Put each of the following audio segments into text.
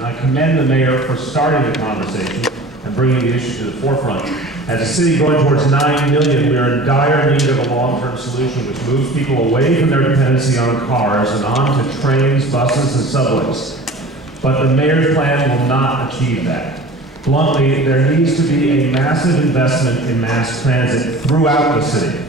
I commend the mayor for starting the conversation and bringing the issue to the forefront. As a city going towards 9 million, we are in dire need of a long-term solution which moves people away from their dependency on cars and on to trains, buses, and subways. But the mayor's plan will not achieve that. Bluntly, there needs to be a massive investment in mass transit throughout the city.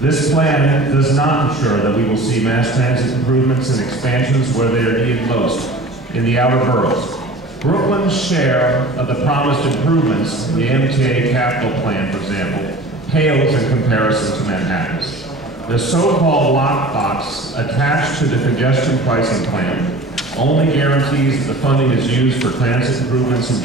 This plan does not ensure that we will see mass transit improvements and expansions where they are needed most, in the outer boroughs. Brooklyn's share of the promised improvements in the MTA capital plan, for example, pales in comparison to Manhattan's. The so-called lockbox attached to the congestion pricing plan only guarantees that the funding is used for transit improvements in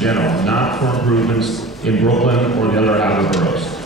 general, not for improvements in Brooklyn or the other outer boroughs.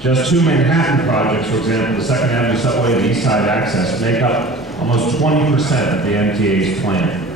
Just two Manhattan projects, for example, the 2nd Avenue subway and the East Side access, make up almost 20% of the MTA's plan.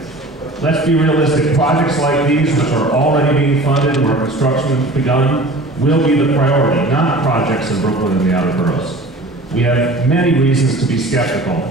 Let's be realistic. Projects like these, which are already being funded and where construction has begun, will be the priority, not projects in Brooklyn and the outer boroughs. We have many reasons to be skeptical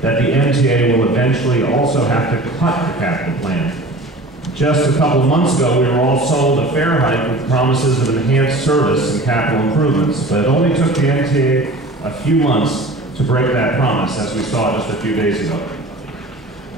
that the MTA will eventually also have to cut the capital plan. Just a couple of months ago, we were all sold a fare hike with promises of enhanced service and capital improvements, but it only took the MTA a few months to break that promise, as we saw just a few days ago.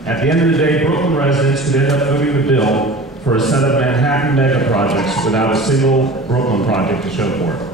At the end of the day, Brooklyn residents could end up footing the bill for a set of Manhattan mega projects without a single Brooklyn project to show for it.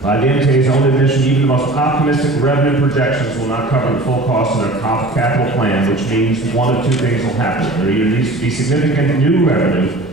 By the MTA's own admission, even the most optimistic revenue projections will not cover the full cost of their capital plan, which means one of two things will happen. There either needs to be significant new revenue,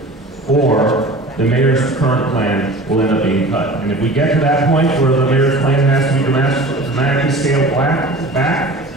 or the mayor's current plan will end up being cut. And if we get to that point where the mayor's plan has to be dramatically scaled back,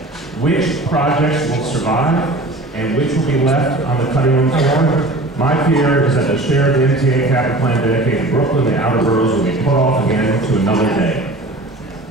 which projects will survive and which will be left on the cutting room floor? My fear is that the share of the MTA capital plan dedicated to Brooklyn and the outer boroughs will be put off again to another day.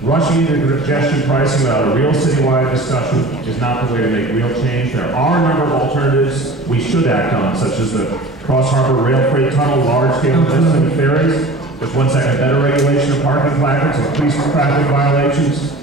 Rushing into congestion pricing without a real citywide discussion is not the way to make real change. There are a number of alternatives we should act on, such as the cross-harbor rail freight tunnel, large-scale investment in ferries, which once again better regulation of parking placards, increased traffic violations,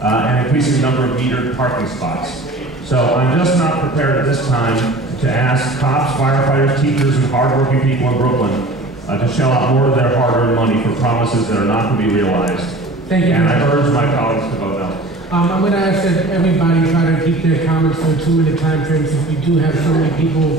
and increasing the number of metered parking spots. So I'm just not prepared at this time to ask cops, firefighters, teachers, and hardworking people in Brooklyn to shell out more of their hard-earned money for promises that are not going to be realized. Thank you. And I urge my colleagues to vote no. I'm going to ask that everybody try to keep their comments to a 2-minute time frame, since we do have so many people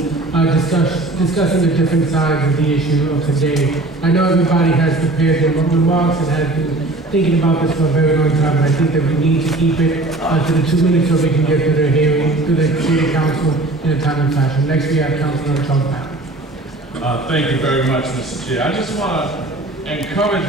discussing the different sides of the issue of today. I know everybody has prepared their remarks and has been thinking about this for a very long time, and I think that we need to keep it to the 2 minutes so we can get through the hearing, through the city council in a timely fashion. Next, we have Councilor Charles Brown. Thank you very much, Mr. Chair. I just want to encourage